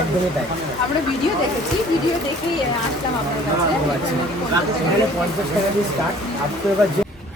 একদমই তাই। আমরা ভিডিও দেখেছি, ভিডিও দেখেই আসলাম আপনার কাছে। এখানে 50 টাকা দিয়ে স্টার্ট। আপনি এবার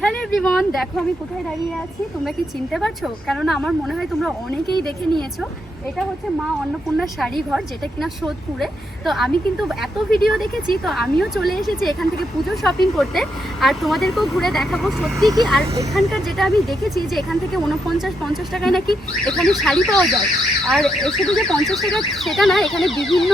হ্যালো এভরিওয়ান, দেখো আমি কোথায় দাঁড়িয়ে আছি, তোমরা কি চিনতে পারছো? কেননা আমার মনে হয় তোমরা অনেকেই দেখে নিয়েছো। এটা হচ্ছে মা অন্নপূর্ণা শাড়ি ঘর, যেটা কিনা সোদপুরে। তো আমি কিন্তু এত ভিডিও দেখেছি, তো আমিও চলে এসেছি এখান থেকে পুজো শপিং করতে, আর তোমাদেরকেও ঘুরে দেখাবো সত্যি কি। আর এখানকার যেটা আমি দেখেছি যে এখান থেকে 49-50 টাকায় নাকি এখানে শাড়ি পাওয়া যায়। আর শুধু যে 50 টাকা সেটা না, এখানে বিভিন্ন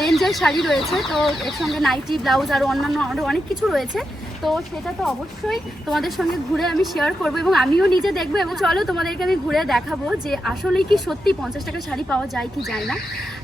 রেঞ্জের শাড়ি রয়েছে। তো এর সঙ্গে নাইটি, ব্লাউজ আর অন্যান্য আরও অনেক কিছু রয়েছে। তো সেটা তো অবশ্যই তোমাদের সঙ্গে ঘুরে আমি শেয়ার করবো এবং আমিও নিজে দেখবো। এবং চলো তোমাদেরকে আমি ঘুরে দেখাবো যে আসলেই কি সত্যি 50 টাকা শাড়ি পাওয়া যায় কি যায় না।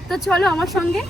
তো চলো আমার সঙ্গে।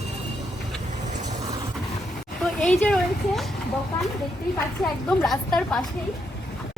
তো এই যে রয়েছে দোকান, দেখতেই পাচ্ছি একদম রাস্তার পাশেই।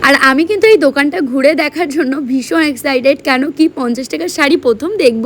আর আমি কিন্তু এই দোকানটা ঘুরে দেখার জন্য ভীষণ এক্সাইটেড। কেন কি 50 টাকার শাড়ি প্রথম দেখব,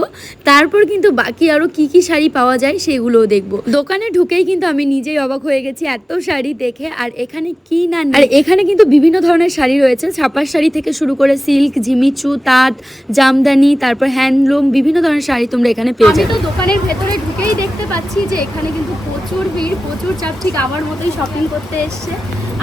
তারপর কিন্তু বাকি আরও কি কি শাড়ি পাওয়া যায় সেগুলোও দেখব। দোকানে ঢুকেই কিন্তু আমি নিজেই অবাক হয়ে গেছি এত শাড়ি দেখে। আর এখানে কি না, আর এখানে কিন্তু বিভিন্ন ধরনের শাড়ি রয়েছে, ছাপার শাড়ি থেকে শুরু করে সিল্ক, ঝিমিচু, তাঁত, জামদানি, তারপর হ্যান্ডলুম, বিভিন্ন ধরনের শাড়ি তোমরা এখানে পেয়ে যাবে। আমি তো দোকানের ভেতরে ঢুকেই দেখতে পাচ্ছি যে এখানে কিন্তু প্রচুর ভিড়, প্রচুর চাপ, ঠিক আমার মতোই শপিং করতে এসছে।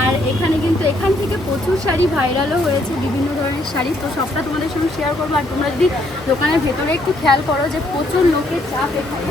আর এখানে কিন্তু এখান থেকে প্রচুর শাড়ি ভাইরালও হয়েছে, বিভিন্ন ধরনের শাড়ি। তো সবটা তোমাদের সঙ্গে শেয়ার করবো। আর তোমরা যদি দোকানের ভেতরে একটু খেয়াল করো যে প্রচুর লোকের চাপ এখানে,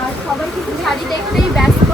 আর সবাই কিন্তু শাড়ি দেখতেই ব্যস্ত।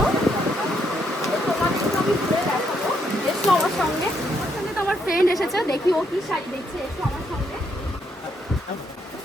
তোমাদেরকে আমি ঘুরে দেখাবো, এসো আমার সঙ্গে। আমার সঙ্গে তো আমার ফ্রেন্ড এসেছে, দেখি ও কি শাড়ি দেখছে। এসো আমার সঙ্গে,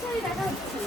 শাড়ি দেখা হচ্ছে।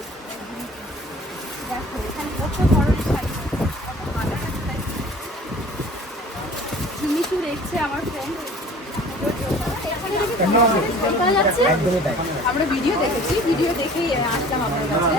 দেখো এখানে কত ধরনের শাড়ি, ঝিমিচু দেখছে আমার ফ্রেন্ড। আমরা ভিডিও দেখেছি, ভিডিও দেখেই আসলাম আপনার কাছে।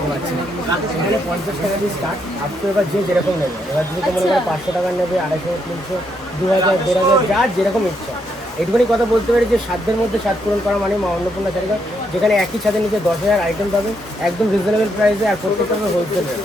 এখানে 50 টাকা দিয়ে স্টার্ট। আপনি এবার যে যেরকম নেবে, এবার যদি মনে করে 500 টাকা নেবে, 250, 300, 2000, 1500, যার যেরকম ইচ্ছা। এইটুকুনি কথা বলতে পারি যে সাধ্যের মধ্যে স্বাদ পূরণ করা মানে মা অন্নপূর্ণা শাড়ি ঘর, যেখানে একই ছাদের নিচে 10,000 আইটেম পাবে একদম রিজনেবল প্রাইসে, আর প্রত্যেকটা হবে হোলসেল রেট।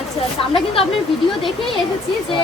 আচ্ছা, আমরা কিন্তু আপনার ভিডিও দেখেই এসেছি যে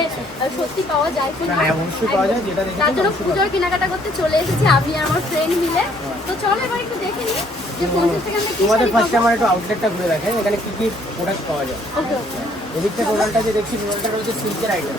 সত্যি পাওয়া যায় কিনা। হ্যাঁ, অবশ্যই পাওয়া যায়, যেটা দেখে তার জন্য পুজোর কেনাকাটা করতে চলে এসেছি আমি আর আমার ফ্রেন্ড মিলে। তো চলো এবার একটু দেখে নিই যে 50 টাকা আমরা কি তোমাদের শাড়ি ফার্স্টে পাবো। আমার একটু আউটলেটটা ঘুরে দেখেন, এখানে কি কি প্রোডাক্ট পাওয়া যায়। ওকে ওকে। এদিকটা টোটালটা যে দেখছি, টোটালটা রয়েছে সিল্কের আইটেম।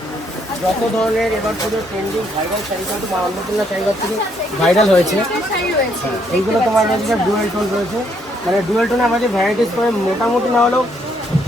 যত ধরনের এবার পুরো ট্রেন্ডিং ভাইরাল শাড়ি কিন্তু মা অন্নপূর্ণা শাড়ি ঘর থেকে ভাইরাল হয়েছে। শাড়ি রয়েছে, এইগুলো তোমার মধ্যে ডুয়েল টোন রয়েছে, মানে ডুয়েল টোনে আমাদের ভ্যারাইটিস করে মোটামুটি না হলেও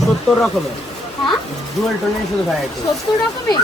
70 রকমের হ্যাঁ ডুয়েল টোনের শুধু ভ্যারাইটি। 70 রকমের।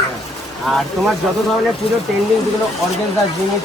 আর তোমার যত ধরনের পুজো ট্রেন্ডিং যেগুলো অর্গানজা, জিনিস,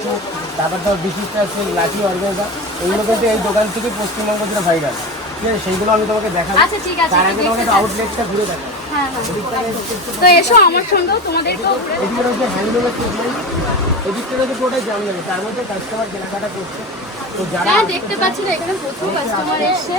তারপর তো বিশিষ্ট আছে লাঠি অর্গানজা, এগুলো কিন্তু এই দোকান থেকে পশ্চিমবঙ্গ জুড়ে ভাইরাল। ঠিক আছে, সেইগুলো আমি তোমাকে দেখাবো। আচ্ছা ঠিক আছে, তার আগে তোমাকে আউটলেটটা ঘুরে দেখাবো। হ্যাঁ হ্যাঁ। তো এসো আমার সঙ্গেও, তোমাদেরকেও এদিকে রয়েছে হ্যান্ডলুমের ট্রিটমেন্ট, এদিকটা রয়েছে পুরোটাই জামদানি, তার মধ্যে কাস্টমার কেনাকাটা করছে। তো যারা হ্যাঁ দেখতে পাচ্ছি না, এখানে প্রচুর কাস্টমার এসছে।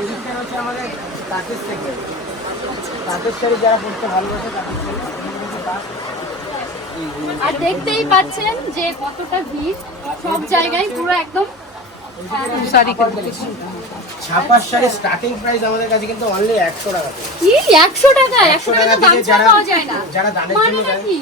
এদিকটা রয়েছে আমাদের তাঁতের থেকে, তাঁতের শাড়ি যারা পড়তে ভালোবাসে তাঁতের শাড়ি, এদিকে রয়েছে তাঁত। আর দেখতেই পাচ্ছেন যে কতটা ভিড়, সব জায়গায় পুরো একদম ছাপার শাড়ি স্টার্টিং প্রাইস আমাদের কাছে কিন্তু অনলি 100 টাকা। কি 100 টাকা? 100 টাকা দাম ছাড়া পাওয়া যায় না? যারা দানের মানে জন্য নাকি?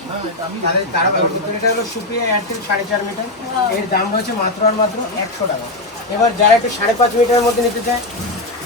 তারা এটা হলো সুপিয়া এয়ারটেল 4.5 মিটার, এর দাম হচ্ছে মাত্র আর মাত্র 100 টাকা। এবার যারা একটু 5.5 মিটারের মধ্যে নিতে চায়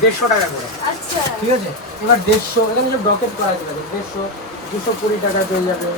150 টাকা করে। আচ্ছা ঠিক আছে, এবার 150 এখানে যে ব্রকেট করা আছে 150, 220 টাকা পেয়ে যাবে,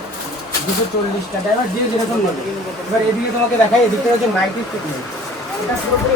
240 টাকা, এবার যে যেরকম নেবে। এবার এদিকে তোমাকে দেখাই, এদিকে হচ্ছে নাইটি ট্রিটমেন্ট। এটা পুরোপুরি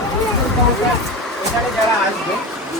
এখানে যারা আসবে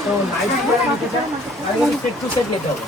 তো নাইটি যারা নিতে চায় তাহলে সেট টু সেট নিতে হবে।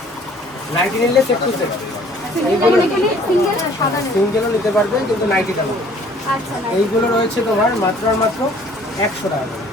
নাইটি নিলে সেট টু সেট, এইগুলো সিঙ্গেলও নিতে পারবে কিন্তু নাইটিটা নেবে। আচ্ছা এইগুলো রয়েছে তোমার মাত্র আর মাত্র 100 টাকা করে।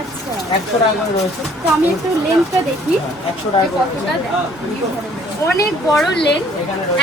আচ্ছা 100 টাকা করে রয়েছে। তো আমি একটু লেন্থটা দেখি 100 টাকা করে কতটা, অনেক বড় লেন্থ।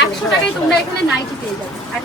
100 টাকায় তোমরা এখানে নাইটি পেয়ে যাবে। আর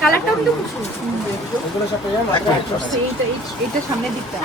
কালারটাও কিন্তু খুব সুন্দর। এগুলো সব পেয়ে যাবে মাত্র 100 টাকা। এটা সামনের দিকটা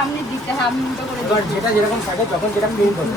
হ্যাঁ আমি উল্টো করে এবার যেটা যেরকম থাকে যখন যেটা প্রিন্ট হবে,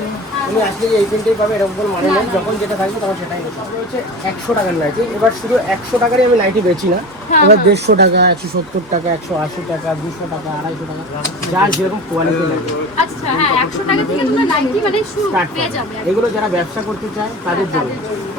তুমি আসলে যে এই প্রিন্টেই পাবে এরকম কোনো মানে নেই, যখন যেটা থাকবে তখন সেটাই নেবে। হচ্ছে 100 টাকার নাইটি। এবার শুধু 100 টাকারই আমি নাইটি বেচি না, এবার 150 টাকা, 170 টাকা, 180 টাকা, 200 টাকা, 250 টাকা, যার যেরকম কোয়ালিটি লাগে। আচ্ছা হ্যাঁ 100 টাকা থেকে তোমরা নাইটি মানে শুরু পেয়ে যাবে। এগুলো যারা ব্যবসা করতে চায় তাদের জন্য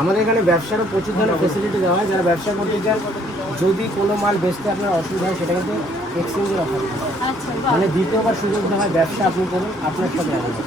আমাদের এখানে ব্যবসারও প্রচুর ধরনের ফেসিলিটি দেওয়া হয়। যারা ব্যবসা করতে চান, যদি কোনো মাল বেচতে আপনার অসুবিধা হয় সেটা কিন্তু এক্সচেঞ্জের অফার, আচ্ছা মানে দ্বিতীয়বার সুযোগ দেওয়া হয়। ব্যবসা আপনি করুন, আপনার সাথে আসবে।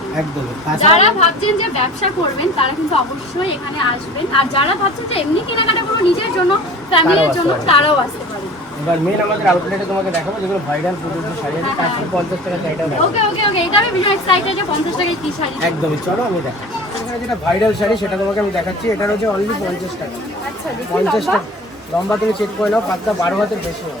একদমই। যারা ভাবছেন যে ব্যবসা করবেন তারা কিন্তু অবশ্যই এখানে আসবেন, আর যারা ভাবছেন যে এমনি কেনাকাটা করবো নিজের জন্য ফ্যামিলির জন্য তারাও আসতে পারেন। এবার মেন আমাদের আউটলেটে তোমাকে দেখাবো যেগুলো ভাইরাল প্রোডাক্ট শাড়ি আছে, তার সাথে 50 টাকা শাড়িটাও দেখাবো। ওকে ওকে ওকে, এটা আমি ভীষণ এক্সাইটেড যে 50 টাকায় কি শাড়ি। একদমই, চলো আমি দেখাই। এখানে যেটা ভাইরাল শাড়ি সেটা তোমাকে আমি দেখাচ্ছি, এটা হচ্ছে অনলি 50 টাকা। আচ্ছা, দেখি 50 লম্বা। টাকা লম্বা, তুমি চেক করে নাও, পাতলা 12 হাতের বেশি হবে।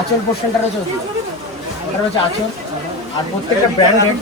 আঁচল পোর্শনটা রয়েছে ওদিকে। এটা হচ্ছে আঁচল, আর প্রত্যেকটা ব্র্যান্ডেড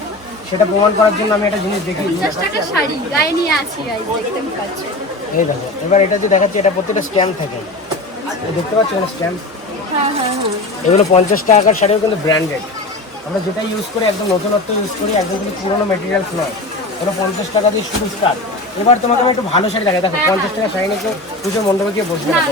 সেটা প্রমাণ করার জন্য আমি একটা জিনিস দেখি। 50 টাকার শাড়ি গায়ে নিয়ে আছি গাইস, দেখতে পাচ্ছেন। এই দেখো, এবার এটা যে দেখাচ্ছি এটা প্রত্যেকটা স্ট্যাম্প থাকে, এই দেখতে পাচ্ছ না স্ট্যাম্প। হ্যাঁ হ্যাঁ হ্যাঁ, এগুলো 50 টাকার শাড়িও কিন্তু ব্র্যান্ডেড। আমরা যেটা ইউজ করি একদম নতুনত্ব ইউজ করি, একদম কিন্তু পুরোনো মেটেরিয়ালস নয়। ওটা 50 টাকা দিয়ে শুরু স্টার্ট। এবার তোমাকে আমি একটু ভালো শাড়ি দেখাই। দেখো 50 টাকা শাড়ি নিয়ে কেউ পুজো মণ্ডপে গিয়ে বসবে না,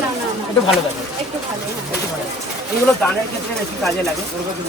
একটু ভালো দেখো, একটু ভালো। একটু ভালো। এইগুলো দানের ক্ষেত্রে বেশি কাজে লাগে।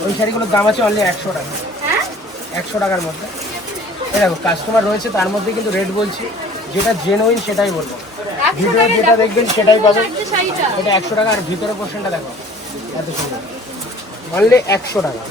ওই শাড়িগুলোর দাম আছে অনলি 100 টাকা, হ্যাঁ 100 টাকার মধ্যে। এই দেখো কাস্টমার রয়েছে, তার মধ্যে কিন্তু রেট বলছি, যেটা জেনুইন সেটাই বলবো। ভিডিও যেটা দেখবেন সেটাই পাবেন। শাড়িটা এটা 100 টাকা, আর ভিতরে পোর্শনটা দেখো এত সুন্দর, অনলি 100 টাকা।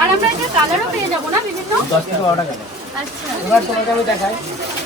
আর আমরা এটা কালারও পেয়ে যাবো না বিভিন্ন? 10 থেকে 12 টাকা। আচ্ছা, এবার তোমাকে আমি দেখাই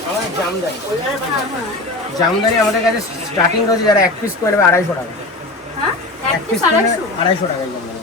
আমাদের জামদানি। জামদানি আমাদের কাছে স্টার্টিং রয়েছে, যারা 1 পিস করে নেবে 250 টাকা। হ্যাঁ এক পিস করে 250 টাকা জামদানি।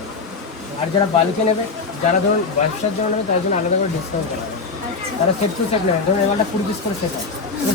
আর যারা বালকে নেবে, যারা ধরুন ব্যবসার জন্য নেবে, তার জন্য আলাদা করে ডিসকাউন্ট করা হবে। তারা সেট টু সেট নেবে, ধরুন এবারটা 20 পিস করে সেট হয়,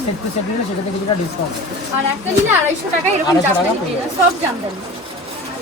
সেট টু সেট নিলে সেটাতে কিছুটা ডিসকাউন্ট হবে। আর একটা নিলে 250 টাকা এরকম 250 টাকা জামদানি পেয়ে যাবে, সব জামদানি।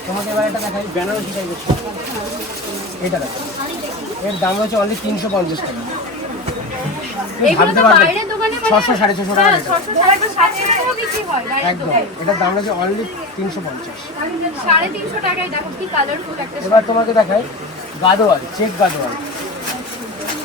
তোমাকে এবার এটা দেখাই বেনারসি টাইপের। এটা দেখো, এর দাম হচ্ছে অনলি 350 টাকা। এইগুলো তো বাইরের দোকানে 600 650 টাকা রেট। 600 টাকা 700 টাকাও বিক্রি হয় বাইরের একদম, দোকানে। এটার দাম হচ্ছে অনলি 350। 350 টাকায় দেখো কি কালারফুল একটা। এবার তোমাকে দেখাই গাদোয়াল, চেক গাদোয়াল।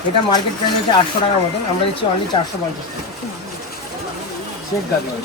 এটা মার্কেট প্রাইস হচ্ছে 800 টাকার মতন, আমরা দিচ্ছি অনলি 450 টাকা। চেক গাদোয়াল,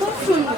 খুব সুন্দর।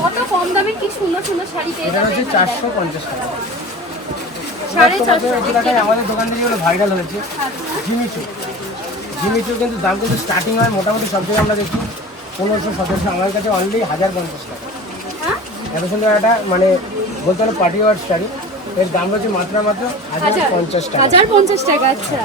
কত কম দামে কি সুন্দর সুন্দর শাড়ি পেয়ে এটা যাবে হচ্ছে এখানে। 450 টাকা। 450 টাকায় আমাদের দোকান থেকে যেগুলো ভাইরাল হয়েছে, জিমিচু। জিমিচু কিন্তু দাম কিন্তু স্টার্টিং হয় মোটামুটি সব জায়গায় আমরা দেখি 1500 1700, আমার কাছে অনলি 1050 টাকা। হ্যাঁ এত সুন্দর একটা মানে বলতে হলো পার্টি ওয়ার শাড়ি, এর দাম হচ্ছে মাত্র 1050 টাকা। 1050 টাকা। আচ্ছা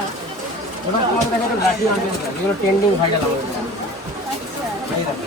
এবার তোমাকে দেখা যাবে লাঠি অর্গেনজা, যেগুলো ট্রেন্ডিং ভাইরাল আমাদের দোকানে। এই দেখো,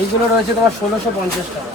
এইগুলো রয়েছে তোমার 1650 টাকা।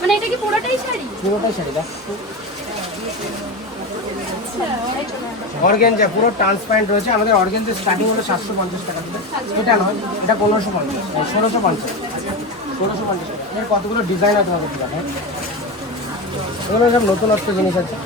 মানে এটা কি পুরোটাই শাড়ি? পুরোটাই শাড়িটা আচ্ছা অর্গেনজা, পুরো ট্রান্সপারেন্ট রয়েছে। আমাদের অর্গেনজা স্টার্টিং হলো 750 টাকা থেকে। এটা নয়, এটা 1550, 1650, 1650 টাকা। এর কতগুলো ডিজাইন আছে তোমাকে দেখায়। এগুলো সব নতুনত্ব জিনিস আছে,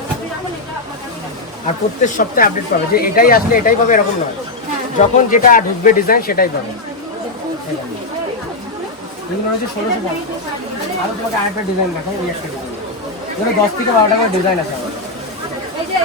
আর প্রত্যেক সপ্তাহে আপডেট পাবে, যে এটাই আসলে এটাই পাবে এরকম নয়। যখন যেটা ঢুকবে ডিজাইন সেটাই পাবে। এগুলো হচ্ছে 1650। আরও তোমাকে আরেকটা ডিজাইন দেখাই, এই একটা ডিজাইন, এগুলো 10 থেকে 12 টাকার ডিজাইন আছে আমাদের। এই যে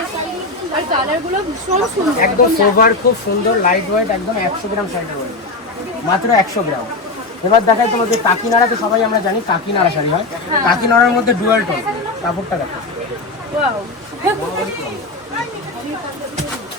আর কালারগুলো ভীষণ সুন্দর। একদম সোবার, খুব সুন্দর, লাইট ওয়েট, একদম 100 গ্রাম শাড়িটা ওয়েট, মাত্র 100 গ্রাম। এবার দেখাই তোমাকে কাকিনাড়া, তো সবাই আমরা জানি কাকিনাড়া শাড়ি হয়। কাকিনাড়ার মধ্যে ডুয়াল টোন, কাপড়টা দেখো। ওয়াও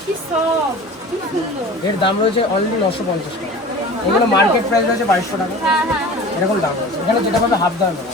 কি সফট, কি সুন্দর। এর দাম রয়েছে অনলি 950 টাকা। এগুলো মার্কেট প্রাইস রয়েছে 2200 টাকা, হ্যাঁ হ্যাঁ হ্যাঁ। এরকম দাম রয়েছে। এখানে যেটা পাবে হাফ দাম পাবে।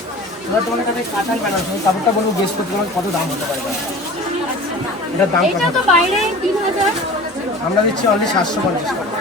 এবার তোমার কাছে কাঁথান বেনারসি, কাপড়টা বলবো গেস করতে তোমার কত দাম হতে পারে। এটার দাম এটা কত? তো বাইরে 3000। আমরা দিচ্ছি অনলি 750 টাকা।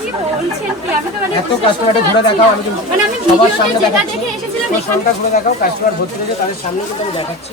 কি বলছেন কি? আমি তো মানে এত কাস্টমারটা ঘুরে দেখাও, আমি কিন্তু মানে আমি সবার ভিডিওতে সামনে যেটা দেখাচ্ছি। দেখে এসেছিলাম তোমার এখানে। সামনেটা ঘুরে দেখাও, কাস্টমার ভর্তি রয়েছে, তাদের সামনে কিন্তু আমি দেখাচ্ছি।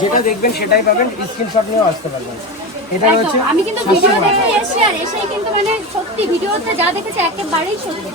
যেটা দেখবেন সেটাই পাবেন, স্ক্রিনশট নিয়েও আসতে পারবেন। এটা রয়েছে একদম, আমি কিন্তু ভিডিও 750 দেখে এসেছি, আর এসেই কিন্তু মানে সত্যি ভিডিওতে যা দেখেছি একেবারেই সত্যি।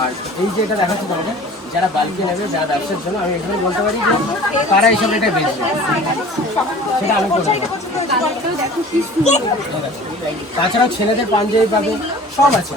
আর এই যে এটা দেখাচ্ছি তোমাকে, যারা বালকে নেবে, যারা ব্যবসার জন্য, আমি এখানে বলতে পারি যে তারা এইসব রেটে বেচবে, সেটা আমি করে দেবো। কালারটাও দেখো কি সুন্দর। তাছাড়াও ছেলেদের পাঞ্জাবি পাবে, সব আছে,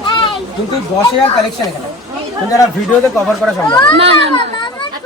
কিন্তু 10,000 কালেকশন এখানে, কিন্তু যারা ভিডিওতে কভার করা সম্ভব না। না না না, এত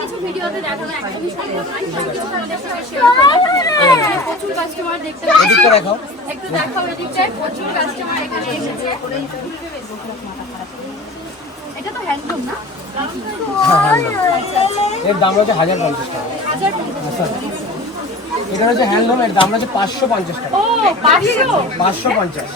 কিছু ভিডিওতে দেখানো একদমই সম্ভব নয়। কিছু আমাদের সঙ্গে শেয়ার করো। এখানে প্রচুর কাস্টমার দেখতে পাচ্ছি। এদিকটা দেখাও। একটু দেখাও এদিকটায়, প্রচুর কাস্টমার এখানে এসেছে। এটা তো হ্যান্ডলুম না? হ্যাঁ, এর দাম রয়েছে 1050 টাকা। 1050। এটা হচ্ছে হ্যান্ডলুম, এর দাম রয়েছে 550 টাকা। ও 500। 550।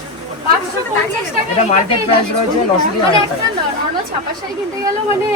550 টাকা। এটা মার্কেট প্রাইস রয়েছে 900 থেকে মানে 1000 একটা টাকা। নর্মাল ছাপা শাড়ি কিনতে গেলেও মানে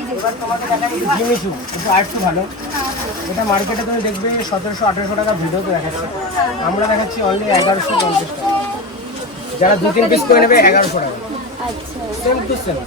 এবার তোমাকে দেখাই জিমিচু, একটু আরেকটু ভালো। এটা মার্কেটে তুমি দেখবে 1700-1800 টাকা ভিডিওতে দেখাচ্ছে, আমরা দেখাচ্ছি অনলি 1150 টাকা। যারা 2-3 পিস করে নেবে 1100 টাকা, আচ্ছা। Same to same.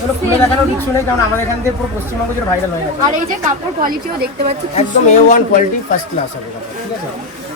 কোনো খুলে দেখানোর কিছু নেই, কারণ আমাদের এখান থেকে পুরো পশ্চিমবঙ্গ জুড়ে ভাইরাল হয়ে গেছে। আর এই যে কাপড় কোয়ালিটিও দেখতে পাচ্ছি একদম A1 কোয়ালিটি, ফার্স্ট ক্লাস হবে কাপড়, ঠিক আছে।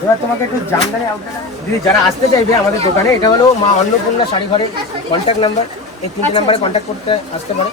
এবার তোমাকে একটু জামদানি আউটলেট দিদি যারা আসতে চাইবে আমাদের দোকানে, এটা হলো মা অন্নপূর্ণা শাড়ি ঘরের কন্ট্যাক্ট নাম্বার, এই 3টে নাম্বারে কন্ট্যাক্ট করতে আসতে পারে।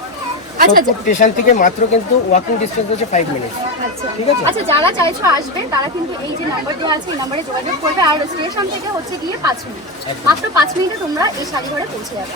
আচ্ছা, সোদপুর স্টেশন থেকে মাত্র কিন্তু ওয়াকিং ডিস্টেন্স হচ্ছে 5 মিনিট, আচ্ছা ঠিক আছে। আচ্ছা, যারা চাইছো আসবে তারা কিন্তু এই যে নাম্বার দেওয়া আছে এই নাম্বারে যোগাযোগ করবে। আর স্টেশন থেকে হচ্ছে গিয়ে 5 মিনিট, মাত্র 5 মিনিটে তোমরা এই শাড়ি ঘরে পৌঁছে যাবে।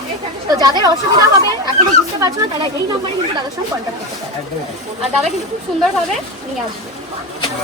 তো যাদের অসুবিধা হবে এখনো বুঝতে পারছো না, তারা এই নাম্বারে কিন্তু দাদার সঙ্গে কন্ট্যাক্ট করতে পারে। একদমই। আর দাদা কিন্তু খুব সুন্দরভাবে নিয়ে আসবে।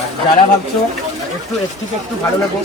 আর যারা ভাবছো একটু এসটিকে একটু ভালো লাগবে,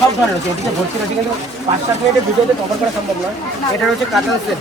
সব ধরনের আছে, এদিকে ভর্তি রয়েছে, কিন্তু 5-7 মিনিটের ভিডিওতে কভার করা সম্ভব নয়। এটা হচ্ছে কাতান সেট,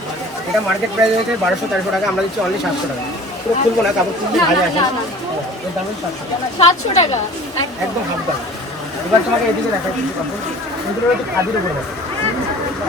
এটা মার্কেট প্রাইস হয়েছে 1200-1300 টাকা, আমরা দিচ্ছি অনলি 700 টাকা। পুরো খুলবো না, কাপড় খুললে না, ভালো না, আছে, না, না। এর দাম হচ্ছে 700 টাকা, 700 টাকা একদম হাফ দাম। এবার তোমাকে এদিকে দেখাই কিছু কাপড়, এগুলো হচ্ছে খাদির উপরে আছে,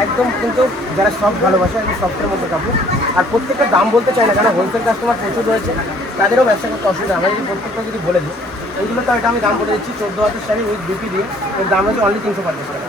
একদম কিন্তু যারা সফট ভালোবাসে একদম সফটের মধ্যে কাপড়। আর প্রত্যেকটা দাম বলতে চাই না, কারণ হোলসেল কাস্টমার প্রচুর রয়েছে, তাদেরও ব্যবসা করতে অসুবিধা। আমরা যদি প্রত্যেকটা যদি বলে দিই, এইগুলো তো এটা আমি দাম বলে দিচ্ছি 14 হাজার শাড়ি উইথ বিপি দিয়ে, এর দাম হচ্ছে অনলি 350 টাকা।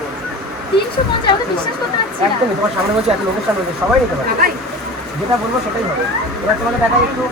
350, আমি তো বিশ্বাস করতে পারছি না। একদমই, তোমার সামনে বলছি, এত লোকের সামনে বলছি, সবাই নিতে পারে, বাবাই, যেটা বলবো সেটাই হবে। এবার তোমাকে দেখাই একটু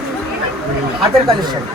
হাতের কাজের শাড়ি,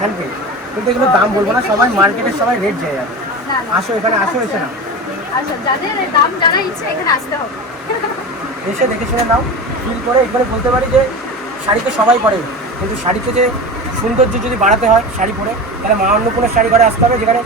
হ্যান্ডমেড, কিন্তু এগুলো দাম বলবো না, সবাই মার্কেটের সবাই রেট যায় যাবে। না, না। আসো এখানে, আসো এসে নাও, আচ্ছা, যাদের দাম জানার ইচ্ছে এখানে আসতে হবে। এসে দেখে শুনে নাও, ফিল করে। একবারে বলতে পারি যে শাড়িতে সবাই পরে, কিন্তু শাড়িতে যে সৌন্দর্য যদি বাড়াতে হয় শাড়ি পরে, তাহলে মা অন্নপূর্ণার শাড়ি ঘরে আসতে হবে, যেখানে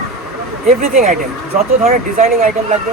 এভরিথিং আইটেম, যত ধরনের ডিজাইনিং আইটেম লাগবে,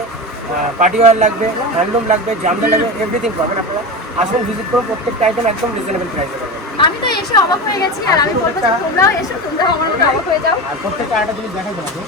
পার্টি ওয়্যার লাগবে, হ্যান্ডলুম লাগবে, জামদানি লাগবে, এভরিথিং পাবেন আপনারা। আসুন, ভিজিট করুন, প্রত্যেকটা আইটেম একদম রিজনেবল প্রাইসে পাবেন। আমি তো এসে অবাক হয়ে গেছি, আর আমি বলবো যে তোমরাও এসো, তোমরাও আমার মতো অবাক হয়ে যাও। আর প্রত্যেকটা আইটেম জিনিস দেখা যাবে,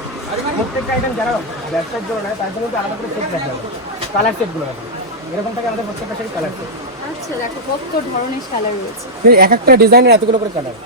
প্রত্যেকটা আইটেম যারা ব্যবসার জন্য নেয় তার জন্য কিন্তু আলাদা করে সেট দেখা যাবে, কালার সেটগুলো আছে, এরকম থাকে আমাদের প্রত্যেকটা শাড়ি কালার সেট। আচ্ছা, দেখো কত ধরনের কালার রয়েছে। এক একটা ডিজাইনের এতগুলো করে কালার।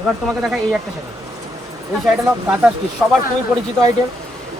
এবার তোমাকে দেখা এই একটা শাড়ি, এই শাড়িটা হলো কাঁথা স্টিচ, সবার খুবই পরিচিত আইটেম।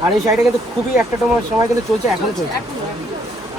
আর এই শাড়িটা কিন্তু খুবই একটা তোমার সময় কিন্তু চলছে, এখনো চলছে।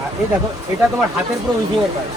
আর এই দেখো, এটা তোমার হাতের পুরো উইভিং এর কাজ,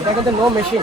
এটা কিন্তু নো মেশিন,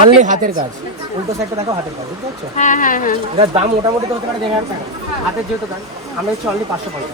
অনলি হাতের কাজ। উল্টো সাইডটা দেখো, হাতের কাজ, বুঝতে পারছো? হ্যাঁ হ্যাঁ হ্যাঁ, এটার দাম মোটামুটি তো হতে পারে 1000 টাকা, হাতের যেহেতু কাজ। আমরা হচ্ছে অনলি 550,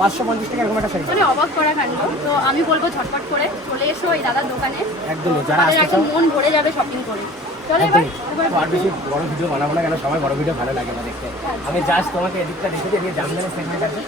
550 টাকা এরকম একটা শাড়ি। মানে অবাক করা কাণ্ড। তো আমি বলবো ঝটপট করে চলে এসো এই দাদার দোকানে, একদমই, যারা আমাদের আসতে একদম চাও মন ভরে যাবে শপিং করে। চলো এবার একদমই। তো আর বেশি বড় ভিডিও বানাবো না, কেন সবাই বড় ভিডিও ভালো লাগে না দেখতে। আমি জাস্ট তোমাকে এদিকটা দেখে দিই, জামদানি সেগমেন্ট আছে,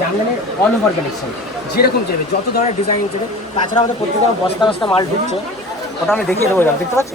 জামদানির অল ওভার কালেকশন, যেরকম চাইবে যত ধরনের ডিজাইন চাইবে। তাছাড়া আমাদের প্রত্যেকটা বস্তা বস্তা মাল ঢুকছে, ওটা আমি দেখিয়ে দেবো, দেখতে পাচ্ছ?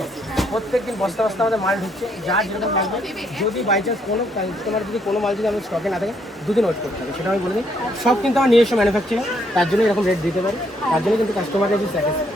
প্রত্যেকদিন বস্তা বস্তা আমাদের মাল ঢুকছে, যার যেরকম লাগবে। যদি বাই চান্স কোনো কাস্টমার যদি কোনো মাল যদি আমি স্টকে না থাকে, 2 দিন ওয়েট করতে হবে, সেটা আমি বলে দিই। সব কিন্তু আমার নিজস্ব ম্যানুফ্যাকচারিং, তার জন্য এরকম রেট দিতে পারি, তার জন্য কিন্তু কাস্টমারের যে স্যাটিসফাই।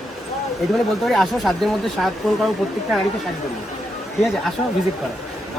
এইটুখানে বলতে পারি, আসো 7 দিনের মধ্যে 7 পূরণ করো, প্রত্যেকটা নারীকে শাড়ি করবো, ঠিক আছে? আসো, ভিজিট করো।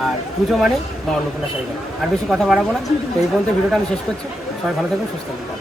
আর পুজো মানে বা অন্নপূর্ণা শাড়ি করো। আর বেশি কথা বাড়াবো না, তো এই পর্যন্ত ভিডিওটা আমি শেষ করছি। সবাই ভালো থাকবেন, সুস্থ থাকবেন।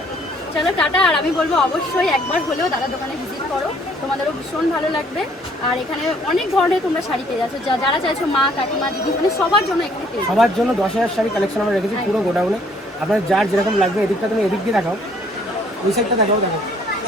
চলো টাটা। আর আমি বলবো অবশ্যই একবার হলেও দাদার দোকানে ভিজিট করো, তোমাদেরও ভীষণ ভালো লাগবে। আর এখানে অনেক ধরনের তোমরা শাড়ি পেয়ে যাচ্ছ, যারা চাইছো মা কাকিমা দিদি, মানে সবার জন্য এখানে পেয়ে যাচ্ছ। সবার জন্য 10,000 শাড়ি কালেকশন আমরা রেখেছি পুরো গোডাউনে। আপনার যার যেরকম লাগবে, এদিকটা তুমি এদিক দিয়ে দেখাও, ওই সাইডটা দেখাও। দেখো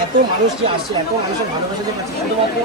এত মানুষ যে আসছে, এত মানুষের ভালোবাসা যে পাচ্ছে, শুধুমাত্র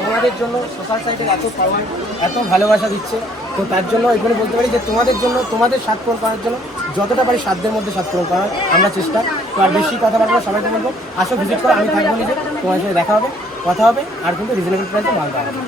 তোমাদের জন্য সোশ্যাল সাইটে এত পাওয়ার, এত ভালোবাসা দিচ্ছে। তো তার জন্য এখানে বলতে পারি যে তোমাদের জন্য, তোমাদের স্বাদ পূরণ করার জন্য যতটা পারি সাধ্যের মধ্যে স্বাদ পূরণ করার আমরা চেষ্টা। তো আর বেশি কথা বলবো, সবাইকে বলবো আসো, ভিজিট করো। আমি থাকবো নিজে, তোমার সাথে দেখা হবে, কথা হবে, আর কিন্তু রিজনেবল প্রাইসে মাল দেওয়া হবে।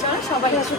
চলো সবাই আসো।